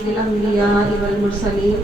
الأنبياء والمرسلين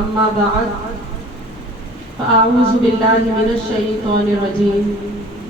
أما بعد فأعوذ بالله من الشيطان الرجيم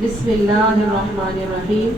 بسم الله الرحمن الرحيم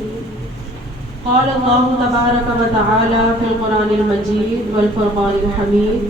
قال الله تبارك وتعالى في القرآن المجيد والفرقان الحميد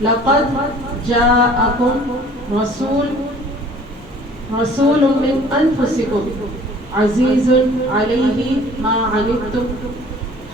لقد جاءكم رسول من أنفسكم عزيز عليه ما عنتم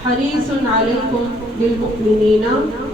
حريص عليكم بالمؤمنين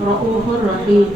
رؤوف رحيم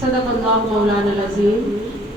صدق اللہ مولانا العظیم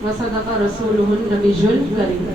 وصدق رسولہ النبی الکریم۔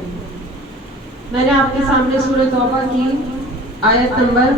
میں نے آپ کے سامنے سورۃ توبہ کی آیت نمبر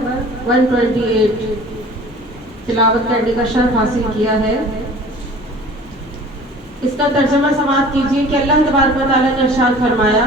128 تلاوت کرنے کا شرف حاصل کیا ہے۔ اس کا ترجمہ سماعت کیجیے کہ اللہ تبارک و تعالیٰ نے ارشاد فرمایا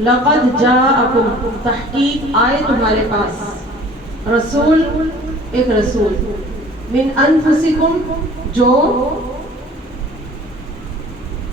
لقد جاءکم، تحقیق آئے تمہارے پاس، رسول، ایک رسول، من انفسکم، جو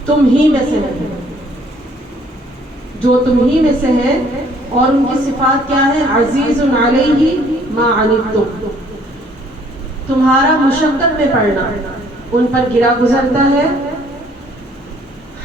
تم ہی میں سے ہے، جو تم ہی میں سے ہے، اور ان کی صفات کیا ہے؟ عزیز علیہ ما عنتم، تمہارا مشقت میں پڑنا ان پر گرا گزرتا ہے،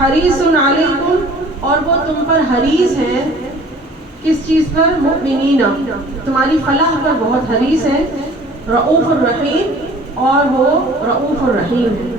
حریص علیکم، اور وہ تم پر حریص ہیں، کس چیز پر؟ مؤمنین، تمہاری فلاح پر بہت حریص ہے، رؤوف الرحیم، اور وہ رؤوف الرحیم ہے۔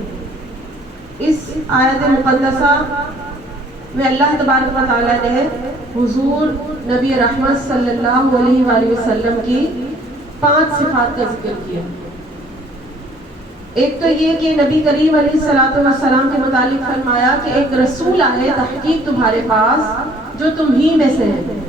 اس آیت مقدسہ میں اللہ تبارک و تعالیٰ نے حضور نبی رحمت صلی اللہ علیہ وآلہ وسلم کی 5 صفات کا ذکر کیا۔ ایک تو یہ کہ نبی کریم علیہ السلام کے متعلق فرمایا کہ ایک رسول آئے تحقیق تمہارے پاس جو تم ہی میں سے ہے،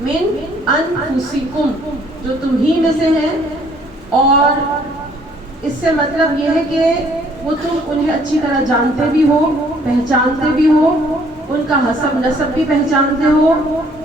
من انفسکم، جو تم ہی میں سے ہیں، اور اس سے مطلب یہ ہے کہ وہ تم انہیں اچھی طرح جانتے بھی ہو، پہچانتے بھی ہو، ان کا حسب نسب بھی پہچانتے ہو،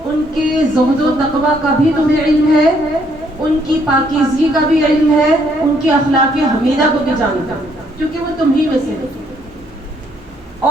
ان کے زہد و تقویٰ کا بھی تمہیں علم ہے، ان کی پاکیزگی کا بھی علم ہے، ان کی اخلاق حمیدہ کو بھی جانتے ہو، کیونکہ وہ تم ہی میں سے ہیں۔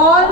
اور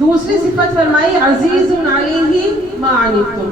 دوسری صفت فرمائی عزیز علیہ ما عنتم،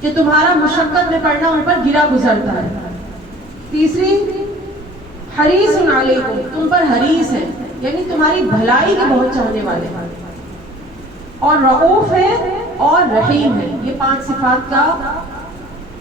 کہ تمہارا مشقت میں پڑنا ان پر گرا گزرتا ہے۔ تیسری حریص علیکم، تم پر حریص ہے، یعنی تمہاری بھلائی کے بہت چاہنے والے ہیں، اور رؤوف ہے اور رحیم ہے۔ یہ 5 صفات کا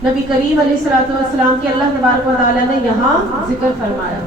نبی کریم علیہ السلام کے اللہ تبارک و تعالیٰ نے یہاں ذکر فرمایا۔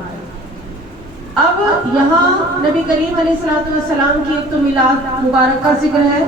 اب یہاں نبی کریم علیہ السلام کی ایک تو میلاد مبارک کا ذکر ہے،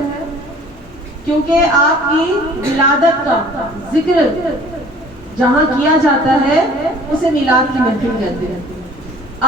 کیونکہ آپ کی ولادت کا ذکر جہاں کیا جاتا ہے اسے میلاد کی محفل کہتے ہیں۔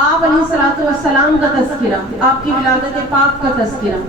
آپ علیہ السلام کا تذکرہ، آپ کی ولادت پاک کا تذکرہ۔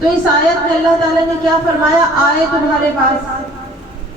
تو اس آیت میں اللہ تعالیٰ نے کیا فرمایا؟ آئے تمہارے پاس،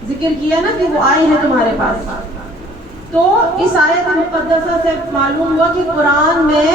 ذکر کیا نا کہ وہ آئے ہیں تمہارے پاس۔ تو اس آیت مقدسہ سے معلوم ہوا کہ قرآن میں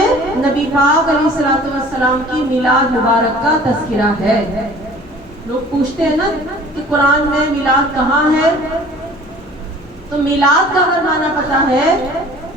نبی پاک علیہ السلام کی میلاد مبارک کا تذکرہ ہے۔ لوگ پوچھتے ہیں نا کہ قرآن میں میلاد کہاں ہے؟ تو میلاد کا اگر معنی پتہ ہے،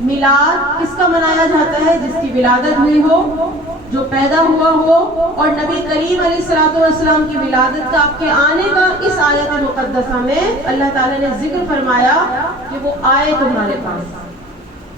میلاد کس کا منایا جاتا ہے؟ جس کی ولادت ہوئی ہو، جو پیدا ہوا ہو، اور نبی کریم علیہ السلام کی ولادت کا، آپ کے آنے کا اس آیت مقدسہ میں اللہ تعالیٰ نے ذکر فرمایا کہ وہ آئے تمہارے پاس۔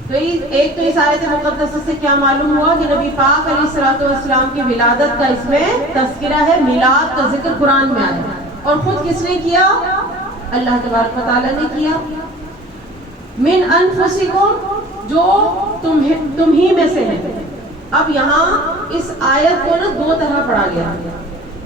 تو ایک تو اس آیت مقدسہ سے کیا معلوم ہوا کہ نبی پاک علیہ السلام کی ولادت کا اس میں تذکرہ ہے، میلاد کا ذکر قرآن میں آیا، اور خود کس نے کیا؟ اللہ تبارک و تعالیٰ نے کیا۔ من انفسکم، جو تم ہی میں سے ہے۔ اب یہاں اس آیت کو نا 2 طرح پڑھا گیا۔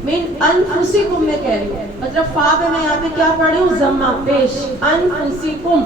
من انفسکم میں کہہ رہی ہوں، مطلب فا پہ میں یہاں پہ کیا پڑھ رہی ہوں؟ ضمہ پیش، انفسکم،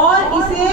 اور اسے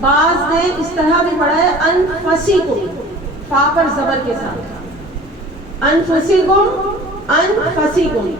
بعض نے اس طرح بھی پڑھا ہے انفسکم، فا پر زبر کے ساتھ، انفسکم، انفسکم۔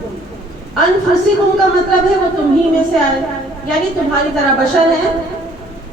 انفسکم کا مطلب ہے وہ تم ہی میں سے آئے، یعنی تمہاری طرح بشر ہیں۔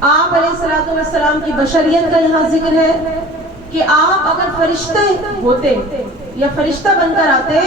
آپ علیہ السلام کی بشریت کا یہاں ذکر ہے کہ آپ اگر فرشتے ہوتے یا فرشتہ بن کر آتے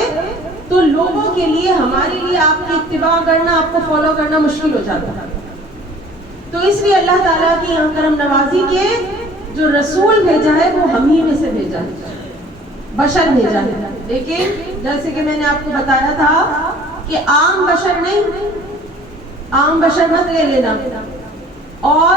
تو لوگوں کے لیے، ہمارے لیے آپ کی اتباع کرنا، آپ کو فالو کرنا مشکل ہو جاتا۔ تو اس لیے اللہ تعالیٰ کی یہاں کرم نوازی کے جو رسول بھیجا ہے وہ ہم ہی میں سے بھیجا ہے، بشر بھیجا ہے۔ لیکن جیسے کہ میں نے آپ کو بتایا تھا کہ عام بشر نہیں، عام بشر مت لے لینا، اور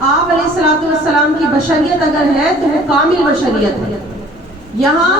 آپ علیہ الصلوۃ والسلام کی بشریت اگر ہے تو وہ کامل بشریت ہے. یہاں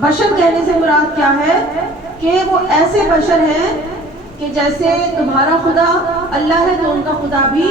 بشر کہنے سے مراد کیا ہے کہ وہ ایسے بشر ہیں کہ جیسے تمہارا خدا اللہ ہے تو ان کا خدا بھی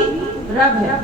رب ہے.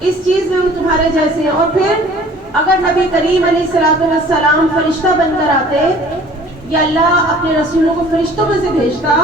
اس چیز میں وہ تمہارے جیسے ہیں. اور پھر اگر نبی کریم علیہ الصلوۃ والسلام فرشتہ بن کر آتے یا اللہ اپنے رسولوں کو فرشتوں میں سے بھیجتا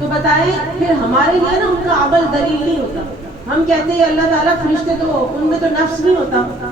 تو بتائیں پھر ہمارے لیے نا ان کا عمل دلیل نہیں ہوتا. ہم کہتے ہیں اللہ تعالیٰ فرشتے تو ان میں تو نفس نہیں ہوتا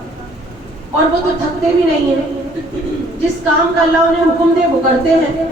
اور وہ تو تھکتے بھی نہیں ہیں, جس کام کا اللہ انہیں حکم دے وہ کرتے ہیں,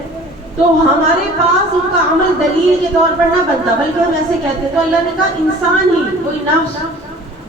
تو ہمارے پاس ان کا عمل دلیل کے طور پر نہ بنتا بلکہ ہم ایسے کہتے. تو اللہ نے کہا انسان ہی کوئی نفس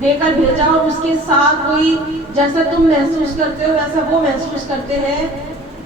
دے کر بھیجا اور اس کے ساتھ کوئی جیسا تم محسوس کرتے ہو ویسا وہ محسوس کرتے ہیں,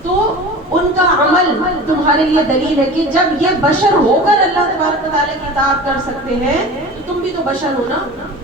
تو ان کا عمل تمہارے لیے دلیل ہے کہ جب یہ بشر ہو کر اللہ تبارک و تعالیٰ کی اطاعت کر سکتے ہیں تو تم بھی تو بشر ہو نا,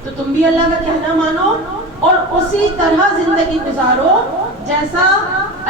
تو تم بھی اللہ کا کہنا مانو اور اسی طرح زندگی گزارو جیسا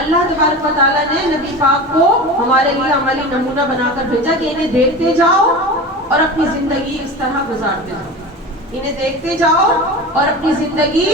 اللہ تبارک و تعالیٰ نے نبی پاک کو ہمارے لیے عملی نمونہ بنا کر بھیجا کہ انہیں دیکھتے جاؤ اور اپنی زندگی اس طرح گزارتے جاؤ. انہیں دیکھتے جاؤ اور اپنی زندگی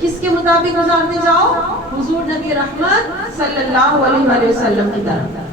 کس کے مطابق گزارتے جاؤ, حضور نبی رحمت صلی اللہ علیہ وسلم کی طرح.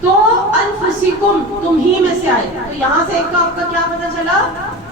تو انفسکم تم ہی میں سے آئے. تو یہاں سے ایک کا آپ کا کیا پتہ چلا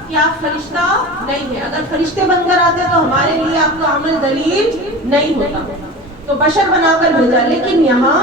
کہ آپ فرشتہ نہیں ہیں. اگر فرشتے بن کر آتے تو ہمارے لیے آپ کا عمل دلیل نہیں ہوتا, تو بشر بنا کر بھیجا. لیکن یہاں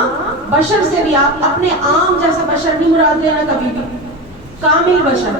بشر سے بھی آپ اپنے عام جیسا بشر نہیں مراد لینا کبھی بھی, کامل بشر,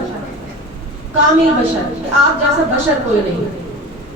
کامل بشر, آپ جیسا بشر کوئی نہیں.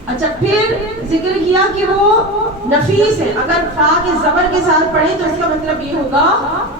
اچھا پھر ذکر کیا کہ وہ نفیس ہے. اگر فا کے زبر کے ساتھ پڑھیں تو اس کا مطلب یہ ہوگا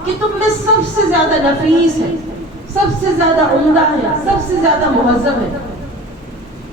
کہ تم میں سب سے زیادہ نفیس ہے, سب سے زیادہ عمدہ ہے, سب سے زیادہ مہذب ہے.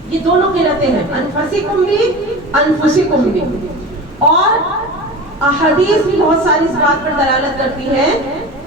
یہ دونوں قرأتیں ہیں, انفسکم بھی انفسکم بھی. اور احادیث بھی بہت ساری اس بات پر دلالت کرتی ہے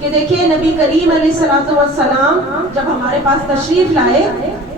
کہ دیکھیں نبی کریم علیہ الصلوۃ والسلام جب ہمارے پاس تشریف لائے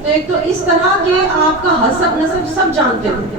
تو ایک تو اس طرح کہ آپ کا حسب نسب سب جانتے تھے,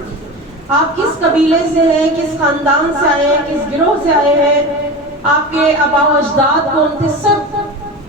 آپ کس قبیلے سے ہیں, کس خاندان سے آئے ہیں, کس گروہ سے آئے ہیں, آپ کے آباء و اجداد کون تھے,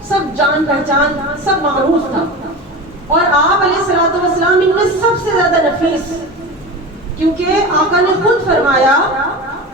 سب جان پہچان سب معروف تھا. اور آپ علیہ الصلوۃ والسلام ان میں سب سے زیادہ نفیس, کیونکہ آقا نے خود فرمایا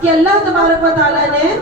کہ اللہ تبارک و تعالیٰ نے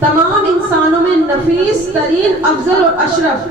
تمام انسانوں میں نفیس ترین افضل اور اشرف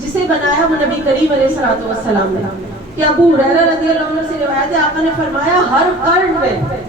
جسے بنایا وہ نبی کریم علیہ الصلوۃ والسلام نے. کہ ابو ہریرہ رضی اللہ عنہ سے روایت ہے آقا نے فرمایا ہر قرن میں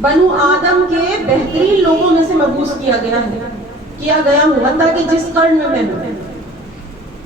بنو آدم کے بہترین لوگوں میں سے مبعوث کیا گیا ہوں حتیٰ کہ جس قرن میں ہوں.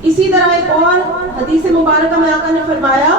اسی طرح ایک اور حدیث مبارکہ میں آقا نے فرمایا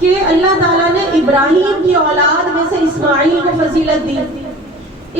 کہ اللہ تعالیٰ نے ابراہیم کی اولاد میں سے اسماعیل کو فضیلت دی,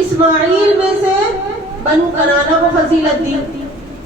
اسماعیل میں سے بنو کنانہ کو فضیلت دی,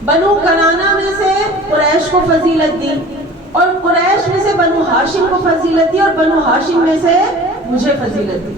بنو کنانہ میں سے قریش کو فضیلت دی, اور قریش میں سے بنو ہاشم کو فضیلت دی, اور بنو ہاشم میں سے مجھے فضیلت دی.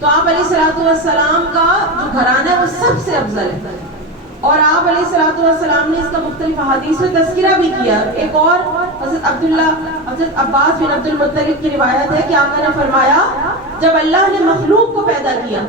تو آپ علیہ الصلوۃ والسلام کا جو گھرانہ ہے وہ سب سے افضل ہے. اور آپ علیہ الصلوۃ والسلام نے اس کا مختلف احادیث میں تذکرہ بھی کیا. ایک اور حضرت عباس بن عبد المطلب کی روایت ہے کہ آقا نے فرمایا جب اللہ نے مخلوق کو پیدا کیا,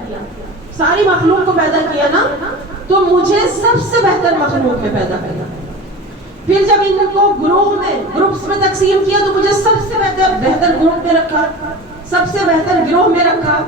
ساری مخلوق کو پیدا کیا نا, تو مجھے سب سے بہتر مخلوق میں پیدا کیا. پھر جب ان کو گروپس میں تقسیم کیا تو مجھے سب سے بہتر گروپ میں رکھا, سب سے بہتر گروہ میں رکھا.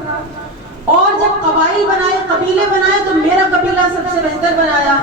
اور جب قبائل بنائے, قبیلے بنائے, تو میرا قبیلہ سب سے بہتر بنایا.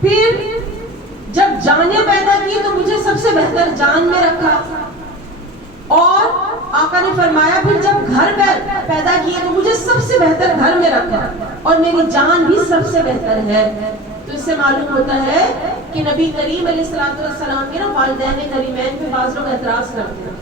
پھر جب جانیں پیدا کی تو مجھے سب سے بہتر جان میں رکھا. اور آقا نے فرمایا پھر جب گھر پیدا کیے تو مجھے سب سے بہتر گھر میں رکھا, اور میری جان بھی سب سے بہتر ہے. تو اس سے معلوم ہوتا ہے کہ نبی کریم علیہ الصلوۃ والسلام کے نا والدین کریمین پہ بعض لوگ اعتراض کرتے ہیں.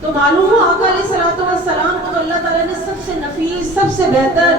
تو معلوم ہو آقا علیہ الصلوۃ والسلام کو تو اللہ تعالیٰ نے سب سے نفیس, سب سے بہتر,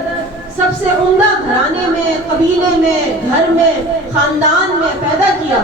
سب سے عمدہ گھرانے میں, قبیلے میں, گھر میں, خاندان میں پیدا کیا.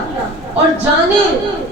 اور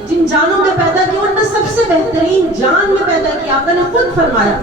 جن جانوں میں پیدا کیا ان میں سب سے بہترین جان میں پیدا کیا. آقا نے خود فرمایا.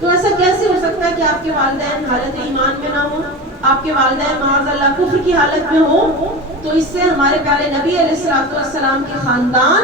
تو ایسا کیسے ہو سکتا ہے کہ آپ کے والدین حالت ایمان میں نہ ہوں, آپ کے والدین معاذ اللہ کفر کی حالت میں ہوں؟ تو اس سے ہمارے پیارے نبی علیہ الصلوۃ والسلام کے خاندان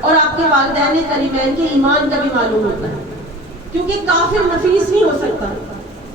اور آپ کے والدین کریمین کے ایمان کا بھی معلوم ہوتا ہے. کیونکہ کافر نفیس نہیں ہو سکتا,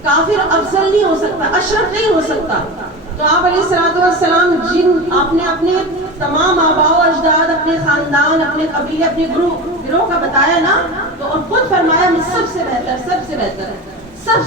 کافر افضل نہیں ہو سکتا, اشرف نہیں ہو سکتا. تو آپ علیہ الصلوۃ والسلام جن آپ نے اپنے تمام آباء و اجداد، اپنے خاندان، اپنے قبیلے، اپنے گروہ کا بتایا نا، تو اور خود فرمایا میں سب سے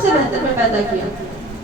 بہتر میں پیدا کیا،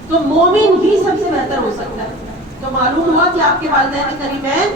تو مومن ہی سب سے بہتر ہو سکتا ہے. تو معلوم ہوا کہ آپ کے والدین کریمین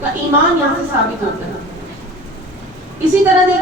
کا ایمان یہاں سے ثابت ہوتا ہے. اسی طرح